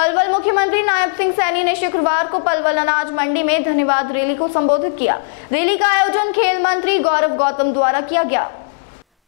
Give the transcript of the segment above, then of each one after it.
पलवल मुख्यमंत्री नायब सिंह सैनी ने शुक्रवार को पलवल अनाज मंडी में धन्यवाद रैली को संबोधित किया। रैली का आयोजन खेल मंत्री गौरव गौतम द्वारा किया गया।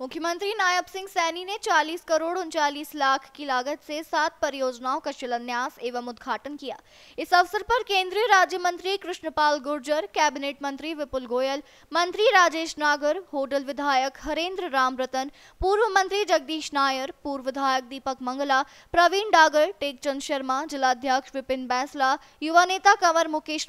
मुख्यमंत्री नायब सिंह सैनी ने 40 करोड़ 39 लाख की लागत से 7 परियोजनाओं का शिलान्यास एवं उद्घाटन किया। इस अवसर पर केंद्रीय राज्य मंत्री कृष्णपाल गुर्जर, कैबिनेट मंत्री विपुल गोयल, मंत्री राजेश नागर, होडल विधायक हरेंद्र राम रतन, पूर्व मंत्री जगदीश नायर, पूर्व विधायक दीपक मंगला, प्रवीण डागर, टेकचंद शर्मा, जिलाध्यक्ष विपिन बैसला, युवा नेता कंवर मुकेश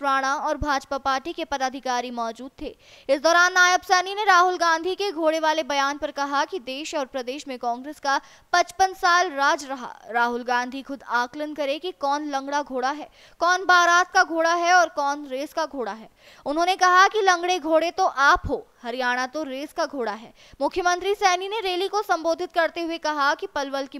राणा और भाजपा पार्टी के पदाधिकारी मौजूद थे। इस दौरान नायब सैनी ने राहुल गांधी के घोड़े वाले बयान पर कहा कि देश और प्रदेश में कांग्रेस का 55 साल राज रहा। राहुल गांधी खुद आकलन करे कि कौन लंगड़ा घोड़ा है, कौन बारात का घोड़ा है और कौन रेस का घोड़ा है। उन्होंने कहा कि लंगड़े घोड़े तो आप हो, हरियाणा तो रेस का घोड़ा है। मुख्यमंत्री सैनी ने रैली को संबोधित करते हुए कहा कि पलवल की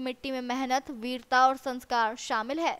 मिट्टी में मेहनत, वीरता और संस्कार शामिल है।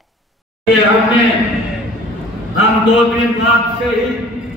हम 2 दिन बाद से ही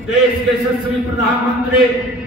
देश के यशस्वी प्रधानमंत्री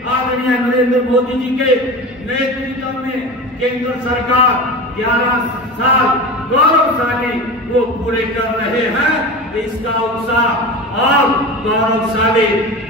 आदरणीय नरेंद्र मोदी जी के नेतृत्व में केंद्र सरकार 11 साल गौरवशाली वो पूरे कर रहे हैं। इसका उत्साह और गौरवशाली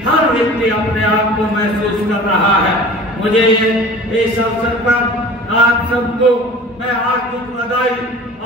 हर व्यक्ति अपने आप को महसूस कर रहा है। मुझे इस अवसर पर आप सबको मैं हार्दिक बधाई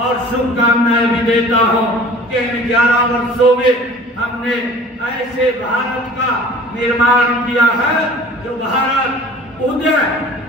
और शुभकामनाएं भी देता हूँ कि इन 11 वर्षों में हमने ऐसे भारत का निर्माण किया है जो भारत उदय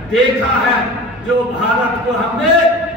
देखा है, जो भारत को हमने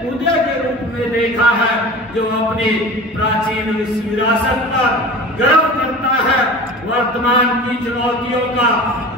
उदय के रूप में देखा है, जो अपनी प्राचीन विरासत पर गर्व करता है, वर्तमान की चुनौतियों का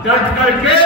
डट करके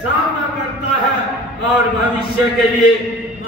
सामना करता है और भविष्य के लिए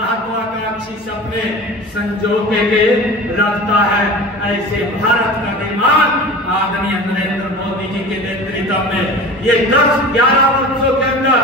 महत्वाकांक्षी सपने संजोके के रखता है। ऐसे भारत का निर्माण आदरणीय नरेंद्र मोदी जी के नेतृत्व में ये 10-11 वर्षों के अंदर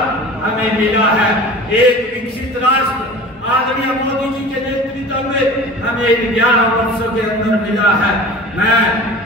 हमें मिला है। एक विकसित राष्ट्र आदरणीय मोदी जी के नेतृत्व में हमें 11 वर्षों के अंदर मिला है। मैं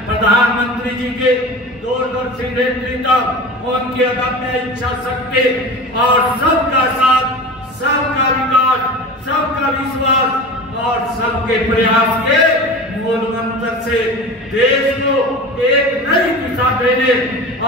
प्रधानमंत्री जी के दूरदर्शी नेतृत्व, उनकी अदम्य इच्छा शक्ति और सबका साथ, सबका विकास, सबका विश्वास और सबके प्रयास के मूल मंत्र से देश को एक नई दिशा देने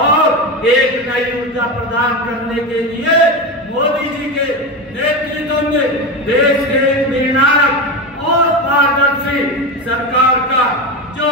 और एक नई ऊर्जा प्रदान करने के लिए मोदी जी के नेतृत्व में देश के एक निर्णायक और पारदर्शी सरकार का जो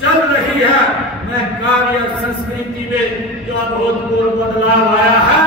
चल रही है, मैं कार्य संस्कृति में जो अभूतपूर्व बदलाव आया है,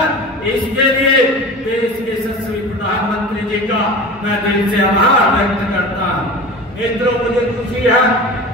इसके लिए देश के यशस्वी प्रधानमंत्री जी का मैं दिल से आभार व्यक्त करता हूँ। मित्रों, मुझे खुशी है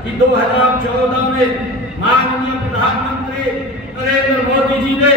कि 2014 में माननीय प्रधानमंत्री नरेंद्र मोदी जी ने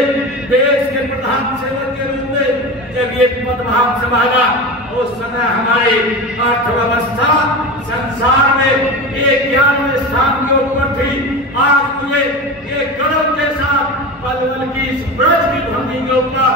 देश के प्रधान सेवक के रूप में जब ये पदभार संभाला, उस समय हमारी अर्थव्यवस्था संसार में 11वें स्थान के ऊपर थी। आज मुझे ये गर्व के साथ पलवल की इस ब्रज की भूमि के ऊपर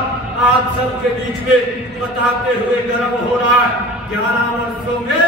आप सबके बीच में बताते हुए गर्व हो रहा है। 11 वर्षों में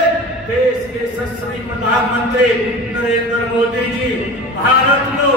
देश के यशस्वी प्रधानमंत्री नरेंद्र मोदी जी भारत को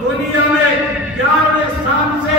दुनिया में 11वें स्थान से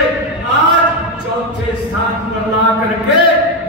आज 4थे स्थान पर ला करके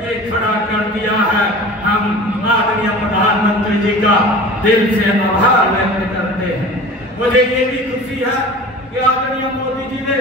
ये खड़ा कर दिया है। हम आदरणीय प्रधानमंत्री जी का दिल से आभार व्यक्त करते हैं। मुझे ये भी खुशी है कि आदरणीय मोदी जी ने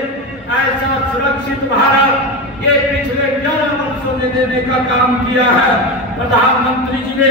ऐसा सुरक्षित भारत ये पिछले 11 वर्षों में देने का काम किया है। प्रधानमंत्री जी ने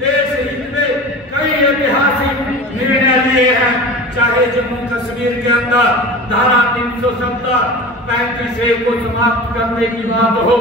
देश हित में कई ऐतिहासिक निर्णय लिए हैं, चाहे जम्मू कश्मीर के अंदर धारा 370 35A को समाप्त करने की बात हो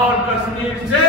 और कश्मीर से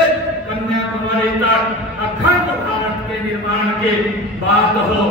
कन्याकुमारी तक अखंड भारत के निर्माण की बात हो।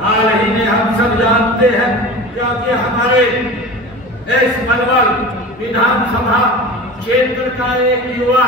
हाल ही में हम सब जानते हैं कि हमारे इस पलवल विधानसभा क्षेत्र का एक युवा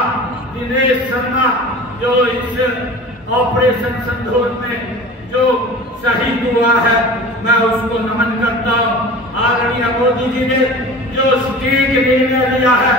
दिनेश शर्मा जो इस ऑपरेशन सिंदूर में जो शहीद हुआ है, मैं उसको नमन करता हूँ। आदरणीय मोदी जी ने जो सटीक निर्णय लिया है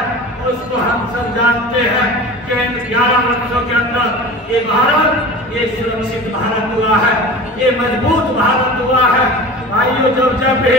उसको हम सब जानते हैं कि 11 वर्षों के अंदर ये भारत ये सुरक्षित भारत हुआ है, ये मजबूत भारत हुआ है। भाइयों, जब भी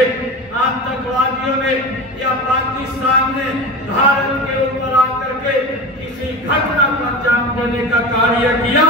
आतंकवादियों ने या पाकिस्तान ने भारत के ऊपर आकर के किसी घटना को अंजाम देने का कार्य किया,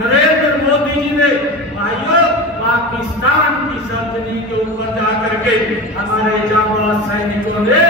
नरेंद्र मोदी जी ने भाइयों पाकिस्तान की की सरजमी के ऊपर जाकर के हमारे जांबाज सैनिकों ने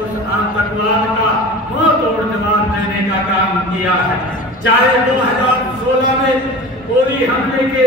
उस आतंकवाद का मुंह तोड़ जवाब देने का काम किया है। चाहे 2016 में पूरी हमले के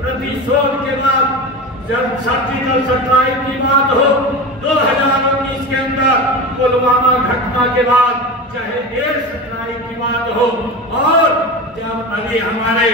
प्रतिशोध के बाद जब सर्जिकल स्ट्राइक की बात हो, 2019 के अंदर पुलवामा घटना के बाद चाहे एयर स्ट्राइक की बात हो, और जब अभी हमारे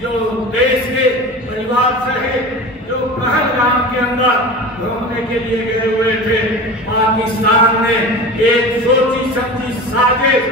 जो देश के परिवार से जो पहलगाम के अंदर घूमने के लिए गए हुए थे, पाकिस्तान ने एक सोची समझी साजिश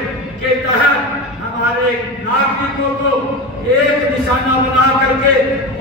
के तहत हमारे नागरिकों को एक निशाना बना करके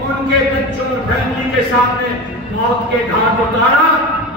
उनके बच्चों और फैमिली के सामने मौत के घाट उतारा।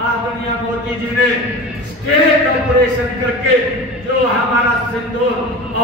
आदरणीय मोदी जी ने स्टेट ऑपरेशन करके जो हमारा सिंदूर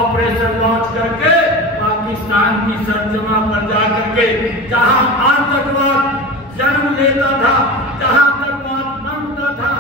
ऑपरेशन लॉन्च करके पाकिस्तान की सरजमा पर जा करके जहां आतंकवाद जन्म लेता था, जहां आतंकवाद बनता था,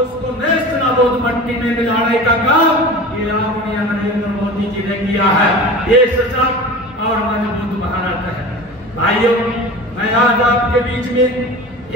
उसको नेस्त नाबूद मट्टी में मिलाने का काम ये आदरणीय नरेंद्र मोदी जी ने किया है। ये सशक्त और मजबूत भारत है। भाइयों, मैं आज आपके बीच में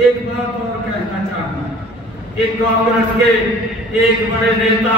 एक बात और कहना चाहूंगा। एक कांग्रेस के एक बड़े नेता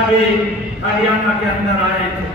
अभी हरियाणा के अंदर आए थे।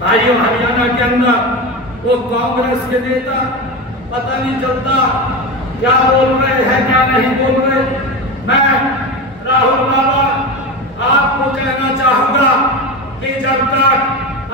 भाइयों, हरियाणा के अंदर वो कांग्रेस के नेता पता नहीं चलता क्या बोल रहे हैं क्या नहीं बोल रहे। मैं राहुल बाबा आपको कहना चाहूंगा कि जब तक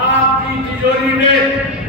आपकी तिजोरी में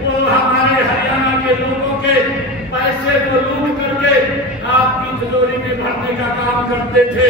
वो हमारे हरियाणा के लोगों के पैसे को लूट करके आपकी तिजोरी में भरने का काम करते थे,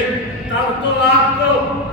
तब तो आपको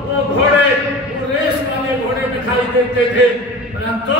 वो घोड़े, वो रेस वाले घोड़े दिखाई देते थे। परंतु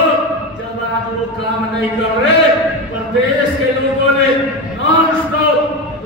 जब आज वो काम नहीं कर रहे, प्रदेश के लोगों ने नॉन स्टॉप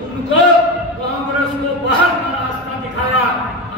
उनको कांग्रेस को बाहर का रास्ता दिखाया।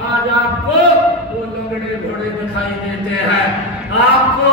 आज आपको वो लंगड़े घोड़े दिखाई देते हैं। आपको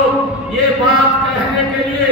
ये बात कहने के लिए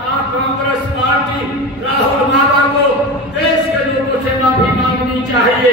आप कांग्रेस पार्टी राहुल बाबा को देश के लोगों से माफी मांगनी चाहिए।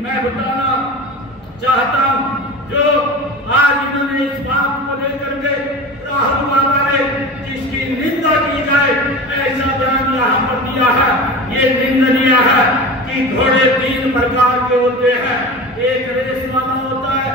मैं बताना चाहता हूं, जो आज इन्होंने इस बात को लेकर के राहुल बाबा ने जिसकी निंदा की जाए ऐसा बयान यहाँ पर दिया है, ये निंदनीय है कि घोड़े 3 प्रकार के होते हैं। एक रेस वाला होता है,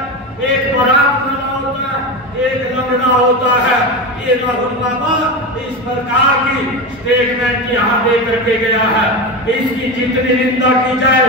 एक बारात वाला होता है, एक लंगड़ा होता है। ये राहुल बाबा इस प्रकार की स्टेटमेंट यहाँ दे करके गया है। इसकी जितनी निंदा की जाए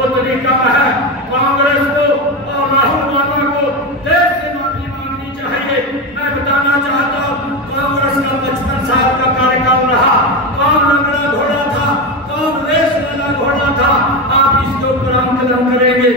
उतनी कम है। कांग्रेस को और राहुल बाबा को देश से माफी मांगनी चाहिए। मैं बताना चाहता हूँ, कांग्रेस का 55 साल का कार्यकाल रहा। कौन लंगड़ा घोड़ा था, कौन रेस वाला घोड़ा था, आप इसके ऊपर आंकलन करेंगे।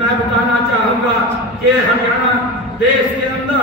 मैं बताना चाहूंगा कि हरियाणा देश के अंदर,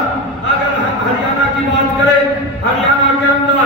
अगर हम हरियाणा की बात करें, हरियाणा के अंदर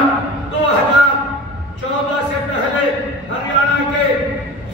2014 से पहले हरियाणा के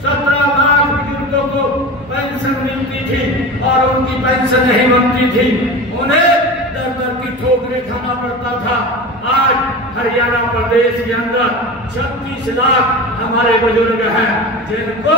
17 लाख बुजुर्गों को पेंशन मिलती थी और उनकी पेंशन नहीं बनती थी, उन्हें दर दर की ठोकरें खाना पड़ता था। आज हरियाणा प्रदेश के अंदर 36 लाख हमारे बुजुर्ग हैं जिनको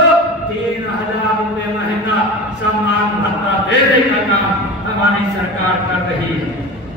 3000 रुपये महीना सम्मान भत्ता देने का काम हमारी सरकार कर रही है।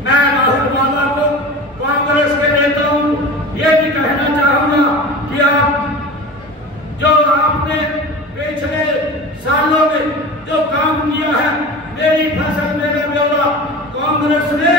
मैं राहुल बाबा को, कांग्रेस के नेताओं ये भी कहना चाहूंगा कि आप जो आपने पिछले सालों में जो काम किया है, मेरी फसल मेरा ब्यौरा, कांग्रेस ने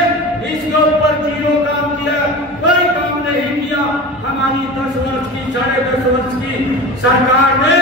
इसके ऊपर 0 काम किया, कोई काम नहीं किया। हमारी 10 वर्ष की, 10.5 वर्ष की सरकार ने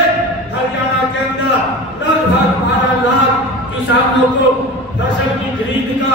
हरियाणा के अंदर लगभग 12 लाख किसानों को फसल की खरीद का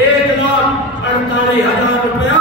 1,48,000 रुपया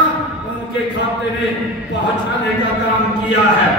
उनके खाते में पहुंचाने का काम किया है।